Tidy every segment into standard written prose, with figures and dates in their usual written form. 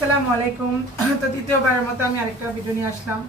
আসসালামু আলাইকুম। তো দ্বিতীয়বারের মতো আমি আরেকটা ভিডিও নিয়ে আসলাম।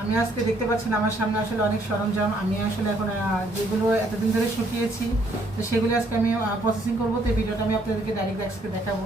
আমি আজকে দেখতে পাচ্ছেন আমার সামনে আসলে অনেক সরঞ্জাম। আমি আসলে এখন যেগুলো এতদিন ধরে শুকিয়েছি, তো সেগুলো আজকে আমি প্রসেসিং করবো। তো এই ভিডিওটা আমি আপনাদেরকে ডাইরেক্ট আজকে দেখাবো।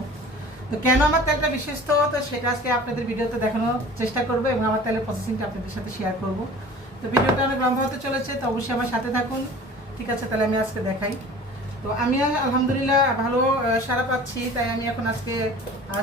তো কেন আমার তেলটা বিশেষত, তো সেটা আজকে আপনাদের ভিডিওতে দেখানোর চেষ্টা করবো এবং আমার তেলের প্রসেসিংটা আপনাদের সাথে শেয়ার করবো। তো ভিডিওটা অনেক লম্বা হতে চলেছে, তো অবশ্যই আমার সাথে থাকুন। ঠিক আছে, তাহলে আমি আজকে দেখাই। তো আমি আলহামদুলিল্লাহ ভালো সাড়া পাচ্ছি, তাই আমি এখন আজকে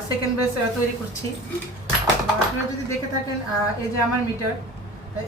সেকেন্ড ব্যাচ তৈরি করছি। আপনারা যদি দেখে থাকেন, এই যে আমার মিটার,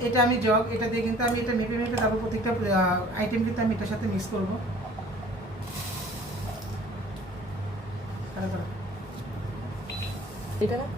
এটা আমি জগ, এটা দিয়ে কিন্তু আমি এটা মেপে মেপে তারপর প্রত্যেকটা আইটেম কিন্তু আমি এটার সাথে মিক্স করবো। এটা না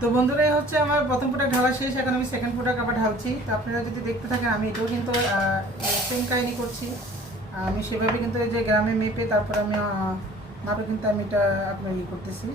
তো বন্ধুরা, হচ্ছে আমার প্রথম প্রোডাক্ট ঢালা শেষ, এখন আমি সেকেন্ড প্রোডাক্ট আবার ঢালছি। তো আপনারা যদি দেখতে থাকেন, আমি এটাও কিন্তু সেম কাহিনি করছি। আমি সেভাবে কিন্তু এই যে গ্রামে মেপে তারপর আমি মাপে কিন্তু আমি এটা আপনার করতেছি।